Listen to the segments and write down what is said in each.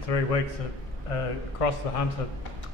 to 3 weeks across the Hunter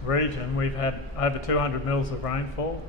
region, we've had over 200 mils of rainfall,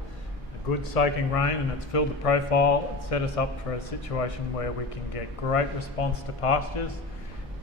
a good soaking rain, and it's filled the profile. It set us up for a situation where we can get great response to pastures.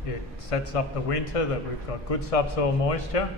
It sets up the winter that we've got good subsoil moisture,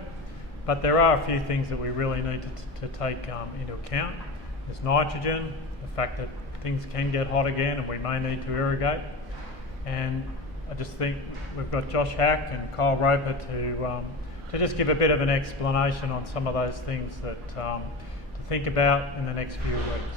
but there are a few things that we really need to take into account. There's nitrogen, the fact that things can get hot again and we may need to irrigate, and I just think we've got Josh Hack and Kyle Roper to just give a bit of an explanation on some of those things that to think about in the next few weeks.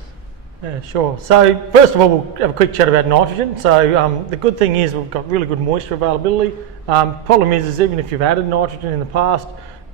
Yeah, sure. So first of all, we'll have a quick chat about nitrogen. So the good thing is we've got really good moisture availability. Problem is even if you've added nitrogen in the past,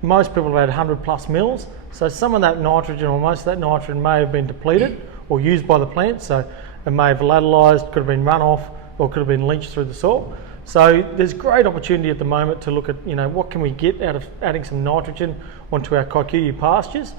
most people have had 100 plus mils. So some of that nitrogen or most of that nitrogen may have been depleted or used by the plant. So it may have lateralised, could have been runoff, or could have been leached through the soil. So there's great opportunity at the moment to look at, what can we get out of adding some nitrogen onto our Kikuyu pastures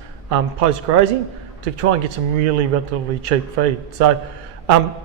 post-grazing to try and get some really relatively cheap feed. So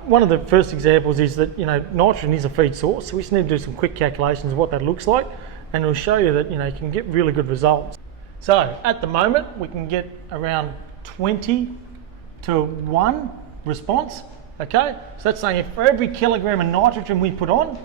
one of the first examples is that, nitrogen is a feed source, so we just need to do some quick calculations of what that looks like, and it'll show you that, you can get really good results. So at the moment, we can get around 20 to 1 response, okay? So that's saying if for every kilogram of nitrogen we put on,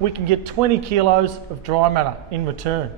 we can get 20 kilos of dry matter in return,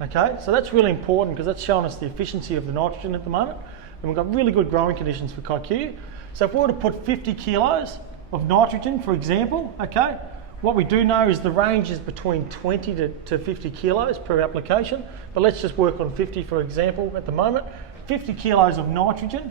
okay? So that's really important because that's showing us the efficiency of the nitrogen at the moment, and we've got really good growing conditions for Kikuyu. So if we were to put 50 kilos of nitrogen, for example, okay, what we do know is the range is between 20 to 50 kilos per application, but let's just work on 50 for example at the moment. 50 kilos of nitrogen,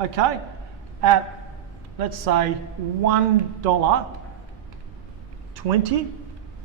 okay, at let's say $1.20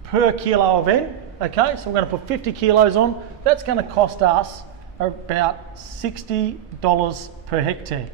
per kilo of N, okay, so we're going to put 50 kilos on. That's going to cost us about $60 per hectare,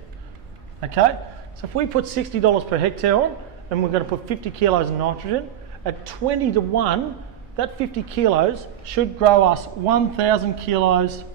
okay? So if we put $60 per hectare on and we're going to put 50 kilos of nitrogen, at 20 to 1, that 50 kilos should grow us 1,000 kilos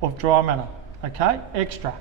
of dry matter, okay, extra.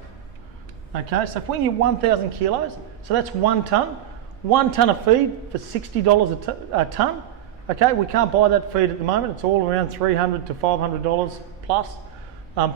Okay, so if we get 1,000 kilos, so that's 1 tonne. 1 tonne of feed for $60 a tonne. Okay, we can't buy that feed at the moment. It's all around $300 to $500 plus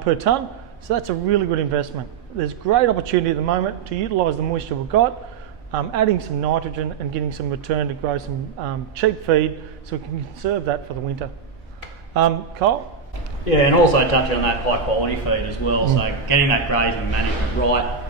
per tonne. So that's a really good investment. There's great opportunity at the moment to utilise the moisture we've got, adding some nitrogen and getting some return to grow some cheap feed so we can conserve that for the winter. Kyle? Yeah, and also touching on that high quality feed as well. So getting that grazing management right,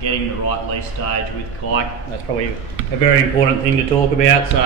getting the right leaf stage with Kike, that's probably a very important thing to talk about. So,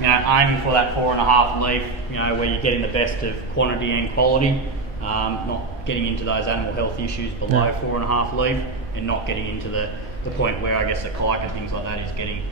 aiming for that 4.5 leaf, where you're getting the best of quantity and quality, not getting into those animal health issues below 4.5 leaf, and not getting into the point where I guess the Kike and things like that is getting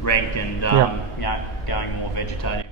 rank and going more vegetative.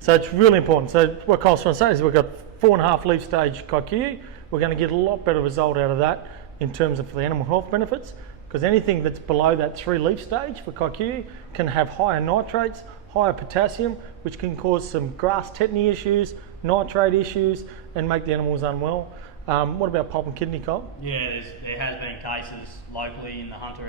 So it's really important. So what Kyle's trying to say is we've got 4.5 leaf stage Kikuyu. We're going to get a lot better result out of that in terms of the animal health benefits, because anything that's below that 3 leaf stage for Kikuyu can have higher nitrates, higher potassium, which can cause some grass tetany issues, nitrate issues, and make the animals unwell. What about pulp and kidney, Kyle? Yeah, there has been cases locally in the Hunter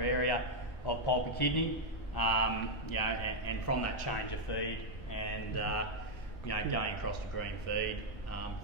area of pulp and kidney, and from that change of feed and going across to green feed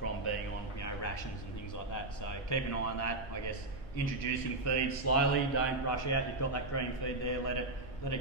from being on rations and things like that. So keep an eye on that. I guess introducing feed slowly. Don't rush out. You've got that green feed there. Let it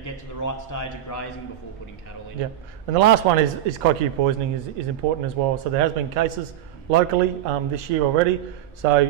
get to the right stage of grazing before putting cattle in. Yeah, and the last one is Kikuyu poisoning is important as well. So there has been cases locally this year already. So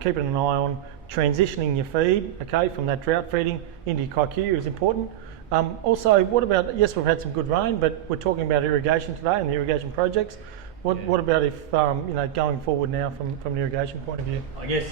keeping an eye on transitioning your feed, okay, from that drought feeding into your Kikuyu is important. Also, what about, yes, we've had some good rain, but we're talking about irrigation today and the irrigation projects. What about if, going forward now from an irrigation point of view? I guess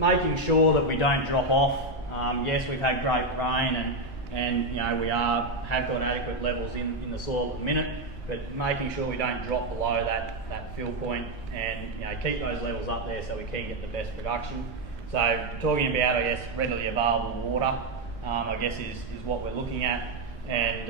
making sure that we don't drop off. Yes, we've had great rain and we have got adequate levels in the soil at the minute, but making sure we don't drop below that fill point and keep those levels up there so we can get the best production. So talking about, I guess, readily available water, I guess is what we're looking at, and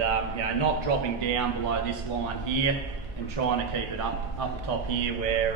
not dropping down below this line here and trying to keep it up the top here where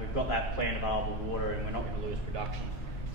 we've got that plant available water and we're not going to lose production.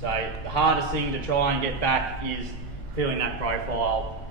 So the hardest thing to try and get back is filling that profile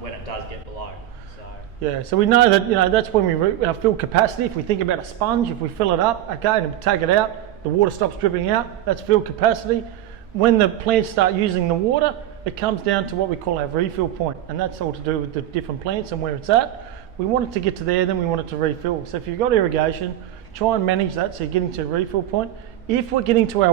when it does get below. So Yeah, so we know that, that's when our fill capacity. If we think about a sponge, if we fill it up, okay, and take it out, the water stops dripping out, that's fill capacity. When the plants start using the water, it comes down to what we call our refill point, and that's all to do with the different plants and where it's at. We want it to get to there, then we want it to refill. So if you've got irrigation, try and manage that so you're getting to a refill point. If we're getting to our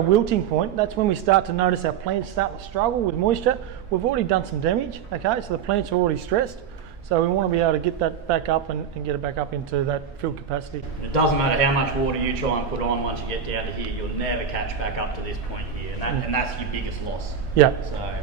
wilting point, that's when we start to notice our plants starting to struggle with moisture. We've already done some damage, okay, so the plants are already stressed. So we want to be able to get that back up and get it back up into that fill capacity. It doesn't matter how much water you try and put on once you get down to here, you'll never catch back up to this point here, and that's your biggest loss. Yeah. So.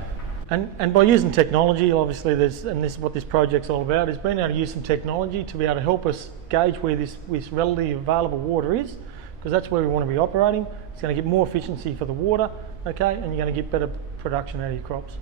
And by using technology, obviously, this is what this project's all about, is being able to use some technology to be able to help us gauge where this readily available water is, because that's where we want to be operating. It's going to get more efficiency for the water, okay, and you're going to get better production out of your crops.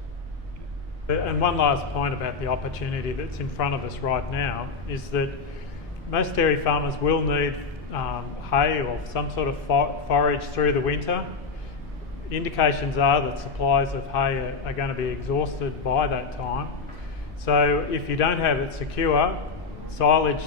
And one last point about the opportunity that's in front of us right now is that most dairy farmers will need hay or some sort of forage through the winter. Indications are that supplies of hay are going to be exhausted by that time. So if you don't have it secure, silage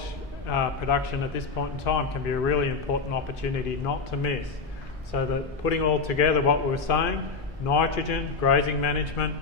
production at this point in time can be a really important opportunity not to miss. So that putting all together what we were saying, nitrogen, grazing management,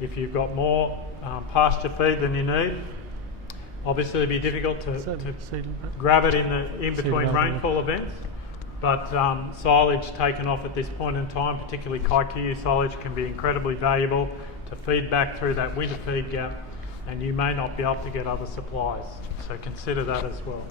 if you've got more pasture feed than you need, obviously it'd be difficult to grab it in between rainfall events. But silage taken off at this point in time, particularly Kikuyu silage, can be incredibly valuable to feed back through that winter feed gap, and you may not be able to get other supplies. So consider that as well.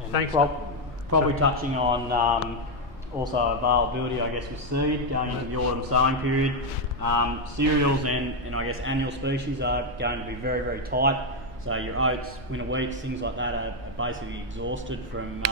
And thanks. Probably touching on also availability, I guess, with seed going into the autumn sowing period. Cereals and I guess annual species are going to be very, very tight. So your oats, winter wheats, things like that are basically exhausted from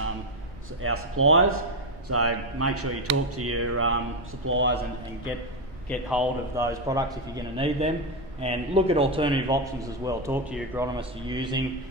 our suppliers. So make sure you talk to your suppliers and get hold of those products if you're going to need them, and look at alternative options as well. Talk to your agronomists you're using,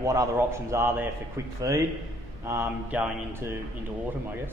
what other options are there for quick feed going into autumn, I guess.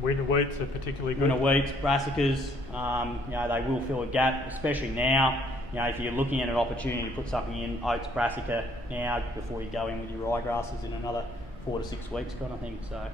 Winter wheats are particularly good. Winter wheats, brassicas, they will fill a gap, especially now. If you're looking at an opportunity to put something in, oats, brassica now before you go in with your ryegrasses in another 4 to 6 weeks kind of thing. So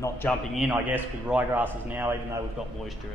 not jumping in, I guess, with ryegrasses now, even though we've got moisture,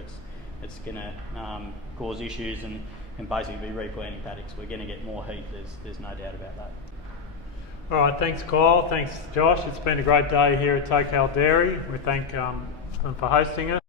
it's going to cause issues and basically be replanting paddocks. We're going to get more heat, there's no doubt about that. All right, thanks Kyle, thanks Josh. It's been a great day here at Tocal Dairy. We thank them for hosting us.